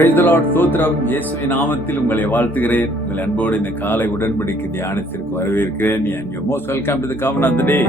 Praise the Lord. ஸ்தோத்திரம். இயேசுவின் நாமத்தில் உங்களை வாழ்த்துகிறேன். உங்கள் அன்போடு இந்த காலை உடன்படிக்கை தியானத்திற்கு வரவேற்கிறேன். And you're most welcome to the Covenant of the Day.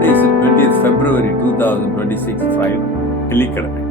Today is 20th February 2026 Friday, வெள்ளிக்கிழமை.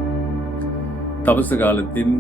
தபசு காலத்தின்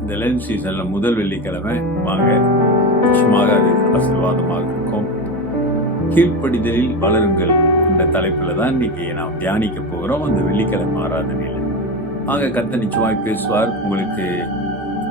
இந்த லென்ட் சீசன்ல முதல் வெள்ளிக்கிழமை வாங்க. நிச்சயமாக அது ஆசீர்வாதமாக இருக்கும். கீழ்ப்படிதலில் வளருங்கள் என்ற தலைப்பில் தான் இன்னைக்கு நாம் தியானிக்க போகிறோம். அந்த வெள்ளிக்கிழமை ஆராதனையில் ஆக கர்த்தர் நிச்சயமாய் பேசுவார். உங்களுக்கு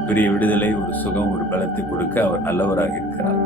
பெரிய விடுதலை, ஒரு சுகம், ஒரு பலத்தை கொடுக்க அவர் நல்லவராக இருக்கிறார்.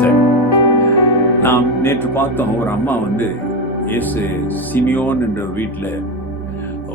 சரி, நாம் நேற்று பார்த்தோம், ஒரு அம்மா இயேசு சிமியோன் என்ற ஒரு வீட்டில்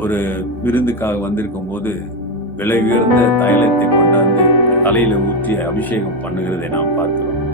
ஒரு விருந்துக்காக வந்திருக்கும் போது விலை உயர்ந்த தைலத்தை கொண்டாந்து தலையில ஊற்றி அபிஷேகம் பண்ணுகிறதை நாம் பார்க்கிறோம்.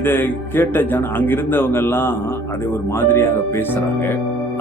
இதை கேட்ட அங்கிருந்தவங்க எல்லாம் அதை ஒரு மாதிரியாக பேசுறாங்க.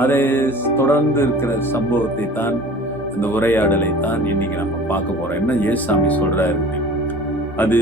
அதை தொடர்ந்து இருக்கிற சம்பவத்தை தான், இந்த உரையாடலை தான் இன்னைக்கு நம்ம பார்க்க போறோம். என்ன ஏசாமி சொல்றாரு, அது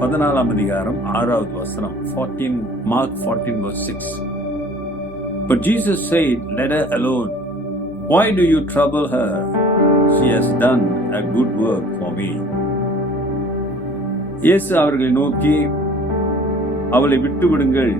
14ஆம் அதிகாரம் 6வது வசனம், 14 Mark 14:6. But Jesus said, "Let her alone. Why do you trouble her? She has done a good work for me." இயேசு அவர்களை நோக்கி, அவளை விட்டு விடுங்கள்,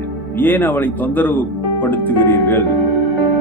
ஏன் அவளை தொந்தரவு படுத்துகிறீர்கள்?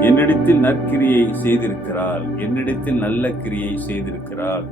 என்னிடத்தில் நற்கிரியை செய்திருக்கிறாள், என்னிடத்தில் நல்ல கிரியை செய்திருக்கிறாள்.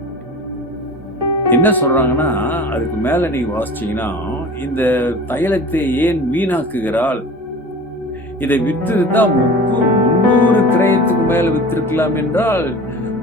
என்ன சொல்றாங்கன்னா, அதுக்கு மேல நீங்க வாசிச்சீங்கன்னா, இந்த தைலத்தை ஏன் வீணாக்குகிறாள்? இதை வித்திருந்தா 300 கிரயத்துக்கு மேல வித்திருக்கலாம் என்றால்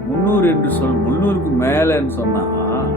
300 என்று 300க்கு மேலன்னு சொன்னா,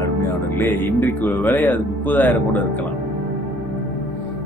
அருமையானவர்களே, இன்றைக்கு விலை அது 30,000 கூட இருக்கலாம்.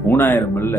3,000 இல்ல,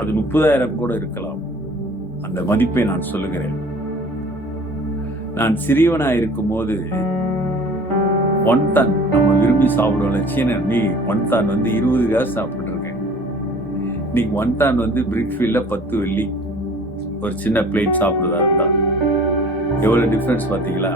அது 30,000 கூட இருக்கலாம். அந்த மதிப்பை நான் சொல்லுகிறேன். நான் சிறியவனாய் இருக்கும் போது ஒன்தான் நம்ம விரும்பி சாப்பிடுவோம். சீன நீ ஒன்தான் 20 காசு சாப்பிட்டு இருக்கேன். இன்னைக்கு ஒன்தான் பிரிக்ஃபீல்ட்ல 10 வெள்ளி ஒரு சின்ன பிளேட் சாப்பிடுறதா இருந்தா எவ்வளவு டிஃபரன்ஸ் பாத்தீங்களா?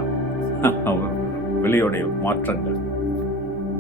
விலையோடைய மாற்றங்கள்.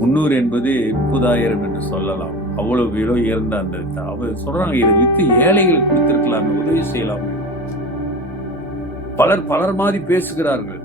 300 என்பது 30,000 என்று சொல்லலாம். அவ்வளவு விலை உயர்ந்த அந்த அவர் சொல்றாங்க, இதை வித்து ஏழைகளுக்கு கொடுத்திருக்கலாமே, உதவி செய்யலாம். பலர் மாதிரி பேசுகிறார்கள்.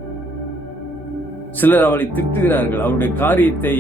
சிலர் அவளை திட்டுகிறார்கள். அவருடைய காரியத்தை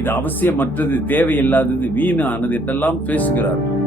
இது அவசியமற்றது, தேவையில்லாதது, வீணானது என்றெல்லாம் பேசுகிறார்கள்.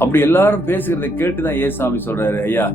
அப்படி எல்லாரும் பேசுகிறதை கேட்டுதான் ஏசாமி சொல்றாரு, ஐயா,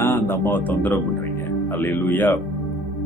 ஏன் அந்த அம்மாவை தொந்தரவு பண்றீங்க? அல்லேலூயா.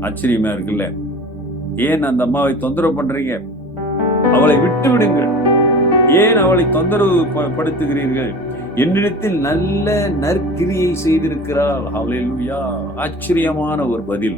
ஆச்சரியமா இருக்குல்ல? ஏன் அந்த அம்மாவை தொந்தரவு பண்றீங்க? அவளை விட்டு விடுங்கள், ஏன் அவளை தொந்தரவு படுத்துகிறீர்கள்? என்னிடத்தில் நல்ல நற்கிரியை செய்திருக்கிறாள். அல்லேலூயா. ஆச்சரியமான ஒரு பதில்.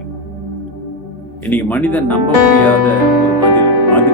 இன்னைக்கு மனிதன் நம்ப முடியாத ஒரு பதில்.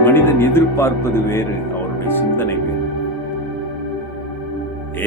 மனிதன் எதிர்பார்ப்பது வேறு, அவருடைய சிந்தனை வேறு.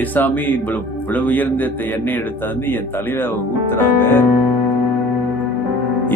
ஏசாமி இவ்வளவு உயர்ந்த எண்ணெய் எடுத்தாந்து என் தலையில ஊத்துறாங்க,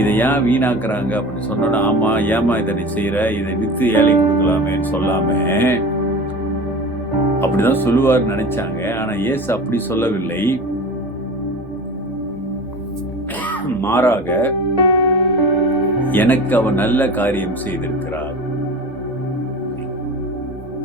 இதை ஏன் வீணாக்குறாங்க அப்படின்னு சொன்னோன்னா, ஆமா, ஏமா இதை நீ செய்யற, இதை வித்து ஏழை கொடுக்கலாமேன்னு சொல்லாம அப்படிதான் சொல்லுவார் நினைச்சாங்க. ஆனா இயேசு அப்படி சொல்லவில்லை. மாறாக, எனக்கு அவன் நல்ல காரியம் செய்திருக்கிறார்.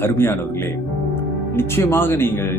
அருமையானவர்களே, நிச்சயமாக நீங்கள்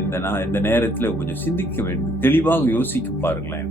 இந்த நேரத்தில் கொஞ்சம் சிந்திக்க வேண்டும், தெளிவாக யோசிக்க பாருங்களேன்.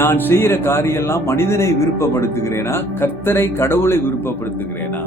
நான் செய்யற காரியம் எல்லாம் மனிதனை விருப்பப்படுத்துகிறேனா, கர்த்தரை, கடவுளை விருப்பப்படுத்துகிறேனா?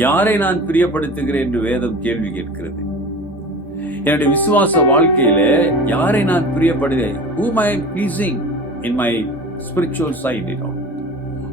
யாரை நான் பிரியப்படுத்துகிறேன் என்று வேதம் கேள்வி கேட்கிறது. என்னுடைய விசுவாச வாழ்க்கையில யாரை நான் பிரியப்படுகிறேன்? Whom I am pleasing in my spiritual side,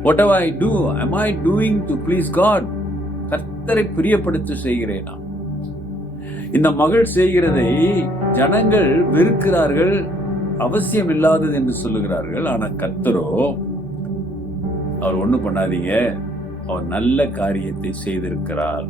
whatever I do, am I doing to please God? கர்த்தரை பிரியப்படுத்த செய்கிறேனா? இந்த மகள் செய்கிறதை ஜனங்கள் வெறுக்கிறார்கள், அவசியம் இல்லாதது என்று சொல்லுகிறார்கள். ஆனா கர்த்தரோ, அவர் ஒண்ணும் பண்ணாதீங்க, அவர் நல்ல காரியத்தை செய்திருக்கிறார்.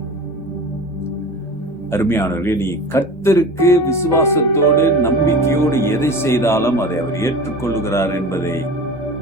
அருமையானவர்களே, நீ கர்த்தருக்கு விசுவாசத்தோடு, நம்பிக்கையோடு எதை செய்தாலும் அதை அவர் ஏற்றுக்கொள்ளுகிறார் என்பதை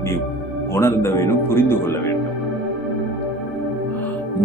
நீ உணர்ந்த வேண்டும், புரிந்து கொள்ள வேண்டும்.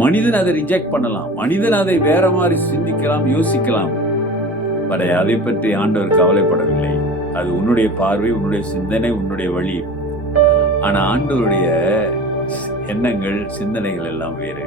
மனிதன் அதை ரிஜெக்ட் பண்ணலாம், மனிதன் அதை வேற மாதிரி சிந்திக்கலாம், யோசிக்கலாம். அதை பற்றி ஆண்டவர் கவலைப்படவில்லை. அது உன்னுடைய பார்வை, உன்னுடைய சிந்தனை, உன்னுடைய வழி. ஆனா ஆண்டவருடைய எண்ணங்கள், சிந்தனைகள் எல்லாம் வேறு.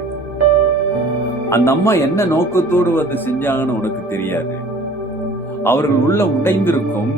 அந்த அம்மா என்ன நோக்கத்தோடு செஞ்சாங்கன்னு உனக்கு தெரியாது. அவர்கள் உள்ள உடைந்திருக்கும்.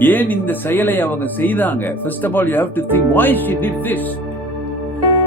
ஏன் இந்த செயலை அவங்க செய்தாங்க? First of all, you have to think why she did this.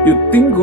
You think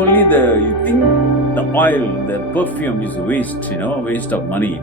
the oil, the perfume is waste, waste of money.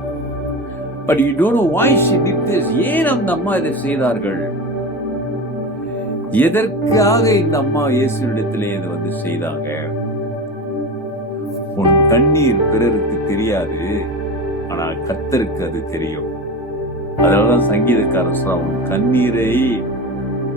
But you don't know why she did this. ஏன் அந்த அம்மா இதை செய்தார்கள்? எதற்காக இந்த அம்மா இயேசுவிடத்திலே இதை செய்தாங்க? உன் கண்ணீர் பிறருக்கு தெரியாது, ஆனால் கர்த்தருக்கு அது தெரியும். அதனாலதான் சங்கீதக்காரர் சொல்றார், உன் கண்ணீரை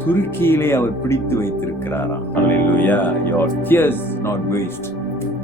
துருக்கியிலே அவர் பிடித்து வைத்திருக்கிறாராம். Hallelujah. Your tears not waste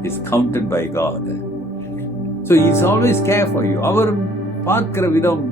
is counted by God. So he is always care for you. அவர் பார்க்கிற விதம்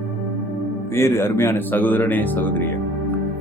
வேறு. அருமையான சகோதரனே, சகோதரியே,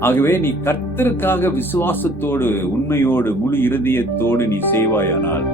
ஆகவே நீ கர்த்தருக்காக விசுவாசத்தோடு, உண்மையோடு, முழு இருதயத்தோடு நீ செய்வாயானால்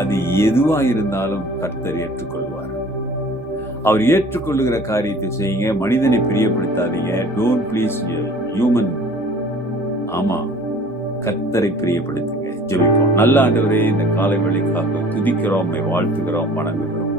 அது எதுவா இருந்தாலும் கர்த்தர் ஏற்றுக்கொள்வார். அவர் ஏற்றுக்கொள்ளுகிற காரியத்தை செய்யுங்க. மனிதனை பிரியப்படுத்தாதீங்க. Don't please human. ஆமா, கர்த்தரை பிரியப்படுத்துங்க. ஜெபிப்போம். நல்ல ஆண்டவரே, இந்த காலை வேளைக்காக துதிக்கிறோம், வாழ்த்துகிறோம், வணங்குகிறோம்.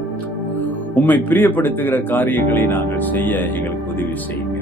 உம்மை பிரியப்படுத்துகிற காரியங்களை நாங்கள் செய்ய எங்களுக்கு உதவி செய்யுங்க.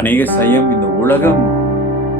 அநேக சயம் இந்த உலகம்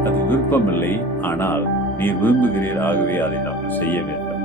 அது விருப்பமில்லை, ஆனால் நீ விரும்புகிறீர். ஆகவே அதை நாங்கள் செய்ய வேண்டும்.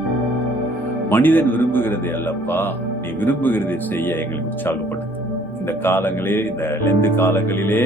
மனிதன் விரும்புகிறதே அல்லப்பா, நீ விரும்புகிறதை செய்ய எங்களுக்கு உற்சாகப்படுத்தும். இந்த காலங்களே, இந்த லெந்து காலங்களிலே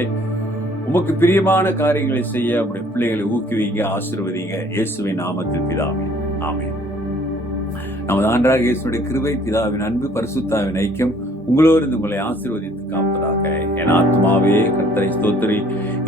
உமக்கு பிரியமான காரியங்களை செய்ய உங்களுடைய பிள்ளைகளை ஊக்குவிங்க, ஆசீர்வதிங்க. இயேசுவின் நாமத்தில் பிதாவே, ஆமென். நமது ஆண்டவராகிய இயேசுவுடைய கிருபை, பிதாவின் அன்பு, பரிசுத்தாவின் ஐக்கியம் உங்களோடு உங்களை ஆசீர்வதித்து காப்பதாக. என் ஆத்துமாவே கர்த்தரை ஸ்தோத்திரி,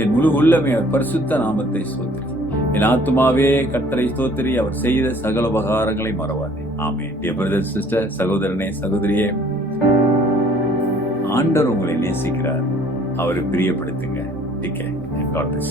என் முழு உள்ளமே அவர் பரிசுத்த நாமத்தை ஸ்தோத்திரி. என் ஆத்துமாவே கர்த்தரை ஸ்தோத்திரி, அவர் செய்த சகல உபகாரங்களை மறவாதே. ஆமென். டியர் பிரதர், சிஸ்டர், சகோதரனே, சகோதரியே, ஆண்டவர் உங்களை நேசிக்கிறார். அவரை பிரியப்படுத்துங்க. God bless.